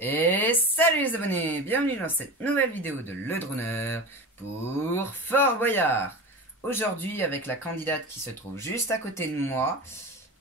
Et salut les abonnés, bienvenue dans cette nouvelle vidéo de Le Droneur pour Fort Boyard. Aujourd'hui, avec la candidate qui se trouve juste à côté de moi,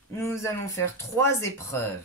nous allons faire 3 épreuves.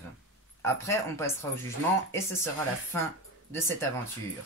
Après, on passera au jugement et ce sera la fin de cette aventure.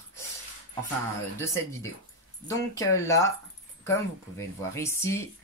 Enfin, de cette vidéo. Donc là, comme vous pouvez le voir ici,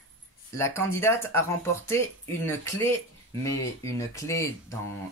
la candidate a remporté une clé, mais une clé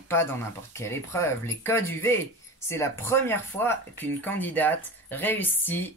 pas dans n'importe quelle épreuve, les codes UV. C'est la première fois qu'une candidate réussit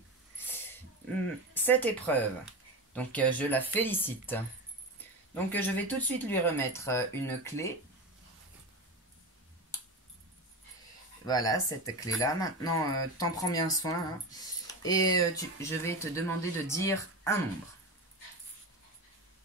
cette épreuve. Donc je la félicite. Donc je vais tout de suite lui remettre une clé. Voilà, cette clé-là. Maintenant, t'en prends bien soin. Hein. Et je vais te demander de dire un nombre.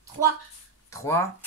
3. 3.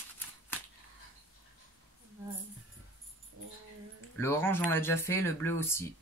Le orange, on l'a déjà fait, le bleu aussi.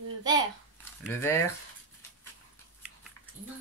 Le vert. Le vert. Non.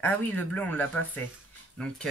Ah oui, le bleu, on ne l'a pas fait. Donc,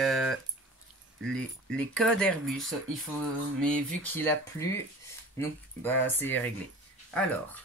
les codes Airbus, il faut... Mais vu qu'il a plu, donc, bah, c'est réglé. Alors,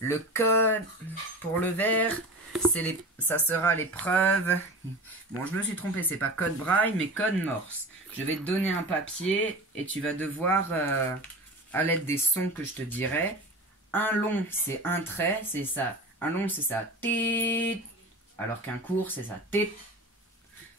le code pour le vert, ça sera l'épreuve. Bon, je me suis trompé, c'est pas code braille, mais code morse. Je vais te donner un papier et tu vas devoir, à l'aide des sons que je te dirai, un long, c'est un trait, c'est ça. Un long, c'est ça. Tit. Alors qu'un court, c'est ça. Tit.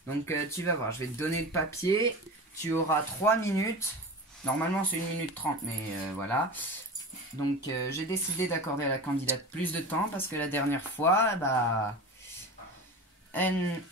Donc, tu vas voir, je vais te donner le papier. Tu auras 3 minutes. Normalement, c'est 1 minute 30, mais voilà. Donc, j'ai décidé d'accorder à la candidate plus de temps parce que la dernière fois, bah...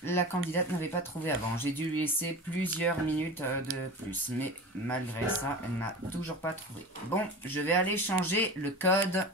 la candidate n'avait pas trouvé avant. J'ai dû lui laisser plusieurs minutes de plus. Mais malgré ça, elle n'a toujours pas trouvé. Bon, je vais aller changer le code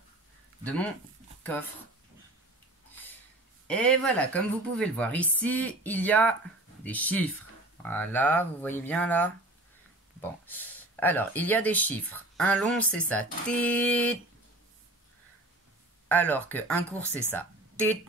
de mon coffre. Et voilà, comme vous pouvez le voir ici, il y a des chiffres. Voilà, vous voyez bien là. Bon, alors, il y a des chiffres. Un long, c'est ça. Tit. Alors qu'un court, c'est ça. Tit.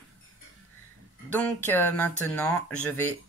Donc maintenant, je vais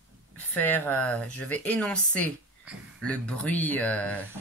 énoncer le bruit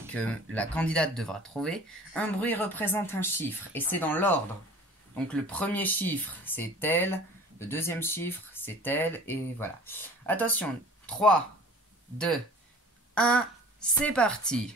que la candidate devra trouver. Un bruit représente un chiffre et c'est dans l'ordre. Donc le premier chiffre, c'est tel, le deuxième chiffre, c'est tel, et voilà. Attention, 3, 2, 1, c'est parti.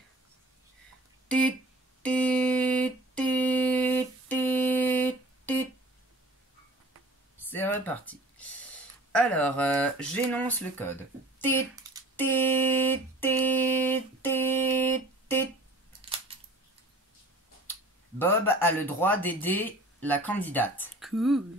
Tit, tit, tit, tit, tit. C'est reparti. Alors, j'énonce le code. Tit, tit, tit, tit, tit. Bob a le droit d'aider la candidate. Cool.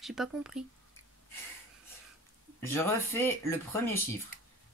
J'ai pas compris. Je refais le premier chiffre.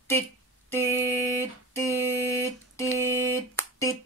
Tit, tit, tit, tit, tit.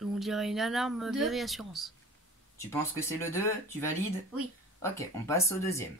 On dirait une alarme Vériassurance. Tu penses que c'est le 2? Tu valides? Oui. Ok, on passe au deuxième.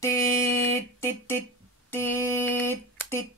Tit, tit, tit, tit, tit.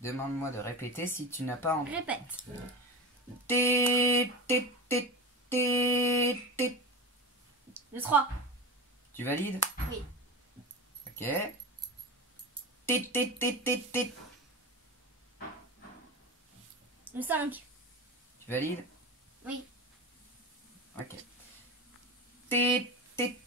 Demande-moi de répéter si tu n'as pas entendu. Répète. Tit, tit, tit, tit, tit. Le 3. Tu valides? Oui. Ok. Tit, tit, tit, tit, tit. Le 5. Tu valides? Oui. Ok. Tit, tit,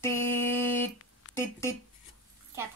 tit, tit, tit. 4.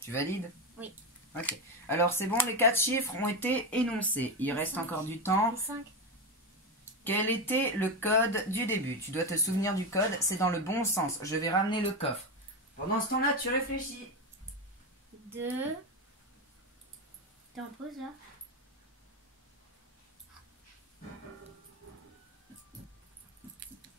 Tu valides? Oui. Ok. Alors c'est bon, les 4 chiffres ont été énoncés. Il reste encore du temps. Le 5. Quel était le code du début? Tu dois te souvenir du code, c'est dans le bon sens. Je vais ramener le coffre. Pendant ce temps-là, tu réfléchis. 2. T'es en pause là?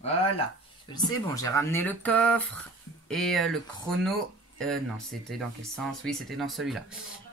Voilà. C'est bon, j'ai ramené le coffre. Et le chrono... non, c'était dans quel sens? Oui, c'était dans celui-là.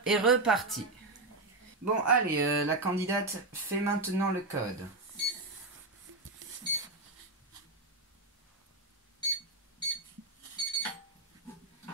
Et reparti. Bon, allez, la candidate fait maintenant le code.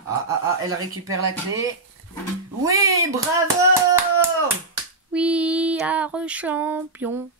Ah, elle récupère la clé. Oui, bravo! We are champion.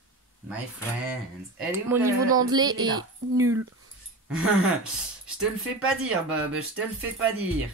My friends. Elle est où, Mon niveau d'anglais est nul. Je te le fais pas dire, Bob. Je te le fais pas dire.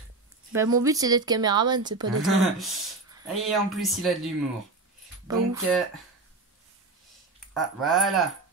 Bah, mon but, c'est d'être caméraman, c'est pas d'être... Et en plus, il a de l'humour. Pas Donc, ouf. ah, voilà.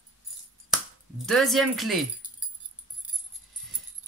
Deuxième clé.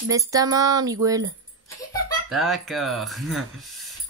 Baisse ta main, Miguel. D'accord.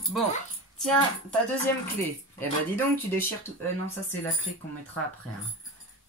Bon, tiens, ta deuxième clé. Eh ben, dis donc, tu déchires tout... non, ça, c'est la clé qu'on mettra après. Hein.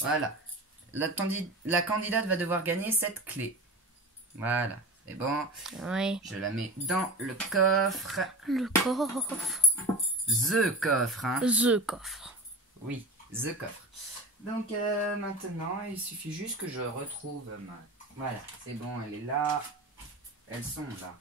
Voilà. La candidate va devoir gagner cette clé. Voilà. C'est bon. Oui. Je la mets dans le coffre. Le coffre. The coffre, hein. The coffre. Oui, the coffre. Donc, maintenant, il suffit juste que je retrouve ma... Voilà, c'est bon, elle est là. Elles sont là.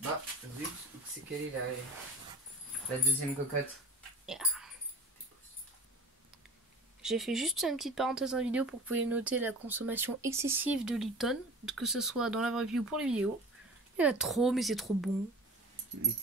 Bah, vu c'est quelle est la deuxième cocotte. J'ai fait juste une petite parenthèse dans la vidéo pour que vous puissiez noter la consommation excessive de Lipton, que ce soit dans la vraie vie ou pour les vidéos. Il y en a trop, mais c'est trop bon. Oui.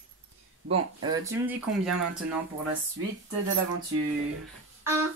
Bon, tu me dis combien maintenant pour la suite de l'aventure? 1.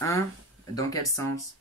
1. Dans quel sens?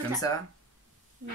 Comme ça? Non.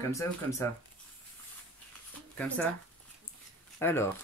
Comme ça ou comme ça? Comme ça? Alors,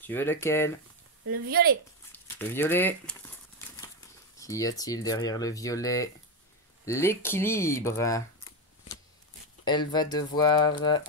tu veux lequel? Le violet. Le violet. Qu'y a-t-il derrière le violet? L'équilibre. Elle va devoir...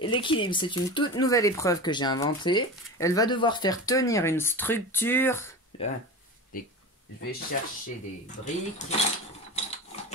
L'équilibre, c'est une toute nouvelle épreuve que j'ai inventée. Elle va devoir faire tenir une structure. Je vais chercher des briques.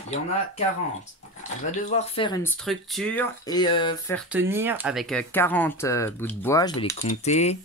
Il y en a 40. Elle va devoir faire une structure et faire tenir avec 40 bouts de bois. Je vais les compter.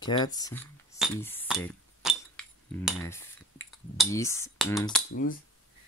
4, 5, 6, 7, 9, 10, 11, 12.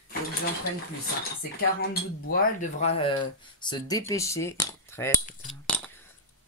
Faut que j'en prenne plus. Hein. C'est 40 bouts de bois. Elle devra se dépêcher. 13, 14,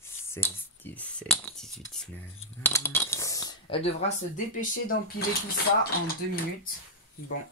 16, 17, 18, 19, 20. Elle devra se dépêcher d'empiler tout ça en 2 minutes. Bon,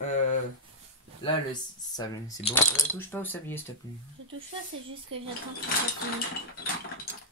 là, c'est bon. Touche pas au sablier, s'il te plaît. Je touche pas, c'est juste que j'attends que ça finisse.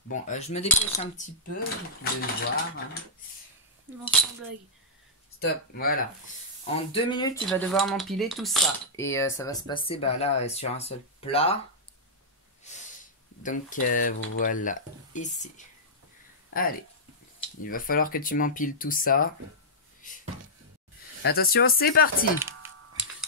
Bon, je me dépêche un petit peu, vous pouvez le voir. Hein. Non, sans blague. Stop, voilà. En 2 minutes, il va devoir m'empiler tout ça. Et ça va se passer là sur un seul plat. Donc voilà, ici. Allez, il va falloir que tu m'empiles tout ça. Attention, c'est parti.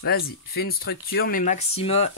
Vas-y, fais une structure, mais maximum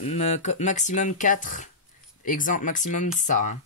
4. Exemple, maximum ça. Hein.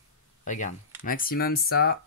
Regarde, maximum ça.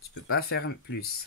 Tu peux pas faire plus.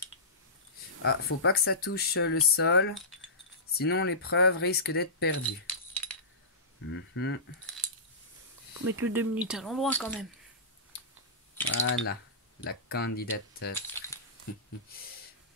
Ah, faut pas que ça touche le sol. Sinon, l'épreuve risque d'être perdue. Faut mettre le 2 minutes à l'endroit quand même. Voilà, la candidate.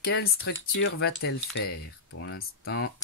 Quelle structure va-t-elle faire pour l'instant?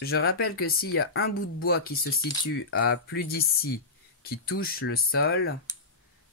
Je rappelle que s'il y a un bout de bois qui se situe à plus d'ici, qui touche le sol,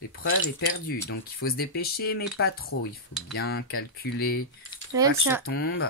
l'épreuve est perdue. Donc il faut se dépêcher, mais pas trop. Il faut bien calculer pour pas que ça tombe.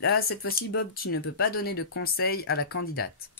Là, cette fois-ci, Bob, tu ne peux pas donner de conseils à la candidate.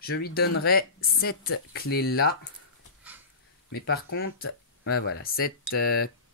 Je lui donnerai cette clé-là. Mais par contre, voilà, cette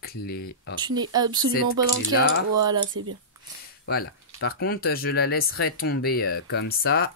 clé... Oh, tu n'es absolument pas dans le cas. Voilà, c'est bien. Voilà. Par contre, je la laisserai tomber comme ça.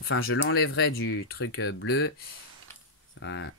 Enfin, je l'enlèverai du truc bleu. Voilà.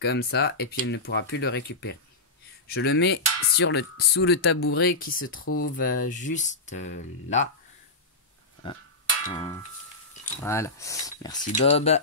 Comme ça. Et puis, elle ne pourra plus le récupérer. Je le mets sous le tabouret qui se trouve juste là. Voilà. Merci, Bob.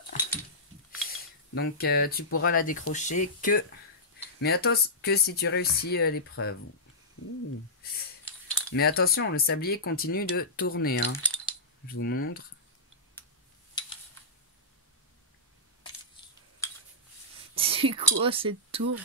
Donc, tu pourras la décrocher que... Mais attention, que si tu réussis l'épreuve. Mais attention, le sablier continue de tourner. Hein. Je vous montre. C'est quoi cette tour?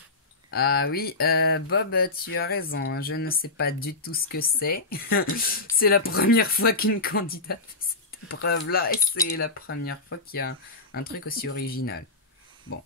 Ah oui, Bob, tu as raison. Je ne sais pas du tout ce que c'est. C'est la première fois qu'une candidate fait cette épreuve-là. Et c'est la première fois qu'il y a un truc aussi original. Bon,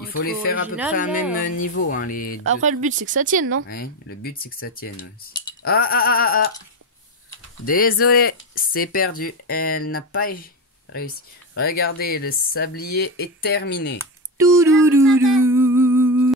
il faut les faire à peu près à même niveau. Hein, les deux. Après, le but, c'est que ça tienne, non? Ouais, le but, c'est que ça tienne aussi. Ah. Désolé, c'est perdu. Elle n'a pas réussi. Regardez, le sablier est terminé. Toudoudou.